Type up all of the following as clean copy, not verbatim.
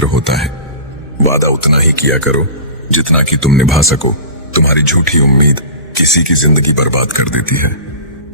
मित्र होता है। वादा उतना ही किया करो जितना कि तुम निभा सको। तुम्हारी झूठी उम्मीद किसी की जिंदगी बर्बाद कर देती है।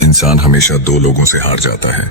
इंसान हमेशा दो लोगों से हार जाता है,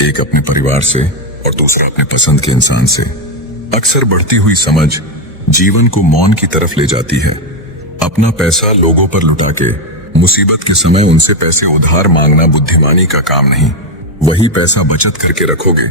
एक अपने परिवार से और दूसरा अपने पसंद के इंसान से। अक्सर बढ़ती हुई समझ जीवन को मौन की तरफ ले जाती है। अपना पैसा लोगों पर लुटा के मुसीबत के समय उनसे पैसे उधार मांगना बुद्धिमानी का काम नहीं। वही पैसा बचत करके रखोगे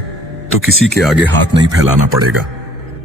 तो किसी के आगे हाथ नहीं फैलाना पड़ेगा।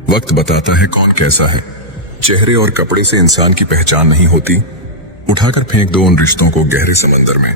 वक्त बताता है कौन कैसा है। चेहरे और कपड़े से इंसान की पहचान नहीं होती। उठाकर फेंक दो उन रिश्तों को गहरे समंदर में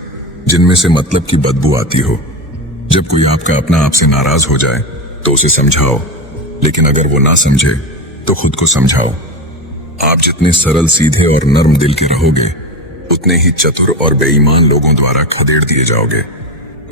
जिनमें से मतलब की बदबू आती हो। जब कोई आपका अपना आपसे नाराज हो जाए तो उसे समझाओ, लेकिन अगर वो ना समझे तो खुद को समझाओ। आप जितने सरल, सीधे और नर्म दिल के रहोगे उतने ही चतुर और बेईमान लोगों द्वारा खदेड़ दिए जाओगे।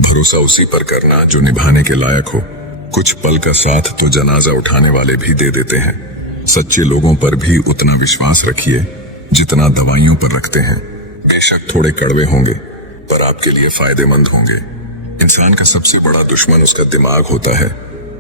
भरोसा उसी पर करना जो निभाने के लायक हो। कुछ पल का साथ तो जनाजा उठाने वाले भी दे देते हैं। सच्चे लोगों पर भी उतना विश्वास रखिए जितना दवाइयों पर रखते हैं। बेशक थोड़े कड़वे होंगे पर आपके लिए फायदेमंद होंगे। इंसान का सबसे बड़ा दुश्मन उसका दिमाग होता है।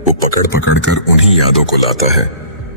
वो पकड़ पकड़ कर उन्हीं यादों को लाता है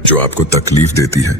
जो आपको तकलीफ देती है।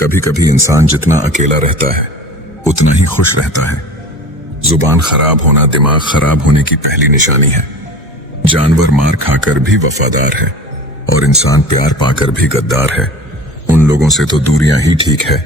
कभी कभी इंसान जितना अकेला रहता है उतना ही खुश रहता है। जुबान खराब होना दिमाग खराब होने की पहली निशानी है। जानवर मार खाकर भी वफादार है और इंसान प्यार पाकर भी गद्दार है। उन लोगों से तो दूरियां ही ठीक है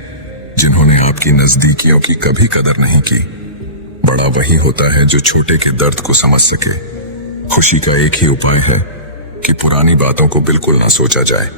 जिन्होंने आपकी नजदीकियों की कभी कदर नहीं की। बड़ा वही होता है जो छोटे के दर्द को समझ सके। खुशी का एक ही उपाय है कि पुरानी बातों को बिल्कुल ना सोचा जाए।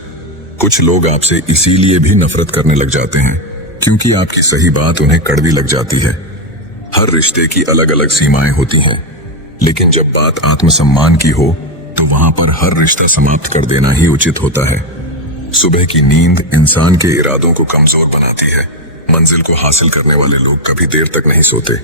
कुछ लोग आपसे इसीलिए भी नफरत करने लग जाते हैं क्योंकि आपकी सही बात उन्हें कड़वी लग जाती है। हर रिश्ते की अलग अलग सीमाएं होती हैं, लेकिन जब बात आत्मसम्मान की हो तो वहां पर हर रिश्ता समाप्त कर देना ही उचित होता है। सुबह की नींद इंसान के इरादों को कमजोर बनाती है। मंजिल को हासिल करने वाले लोग कभी देर तक नहीं सोते।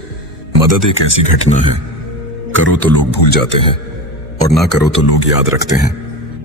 मदद एक ऐसी घटना है, करो तो लोग भूल जाते हैं और ना करो तो लोग याद रखते हैं।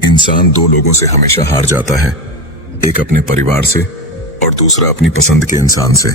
इंसान दो लोगों से हमेशा हार जाता है, एक अपने परिवार से और दूसरा अपनी पसंद के इंसान से।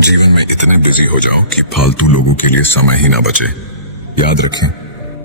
जीवन में इतने बिजी हो जाओ कि फालतू लोगों के लिए समय ही ना बचे। याद रखें,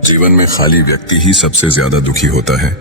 जीवन में खाली व्यक्ति ही सबसे ज्यादा दुखी होता है।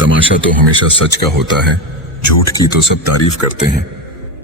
तमाशा तो हमेशा सच का होता है, झूठ की तो सब तारीफ करते हैं।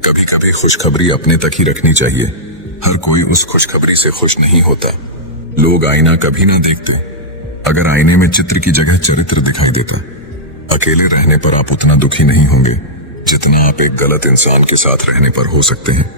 कभी कभी खुशखबरी अपने तक ही रखनी चाहिए। हर कोई उस खुशखबरी से खुश नहीं होता। लोग आईना कभी ना देखते अगर आईने में चित्र की जगह चरित्र दिखाई देता। अकेले रहने पर आप उतना दुखी नहीं होंगे जितना आप एक गलत इंसान के साथ रहने पर हो सकते हैं।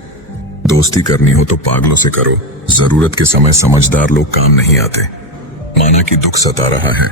दोस्ती करनी हो तो पागलों से करो, जरूरत के समय समझदार लोग काम नहीं आते। माना कि दुख सता रहा है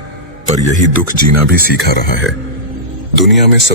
पर यही दुख जीना भी सीखा रहा है। दुनिया में सब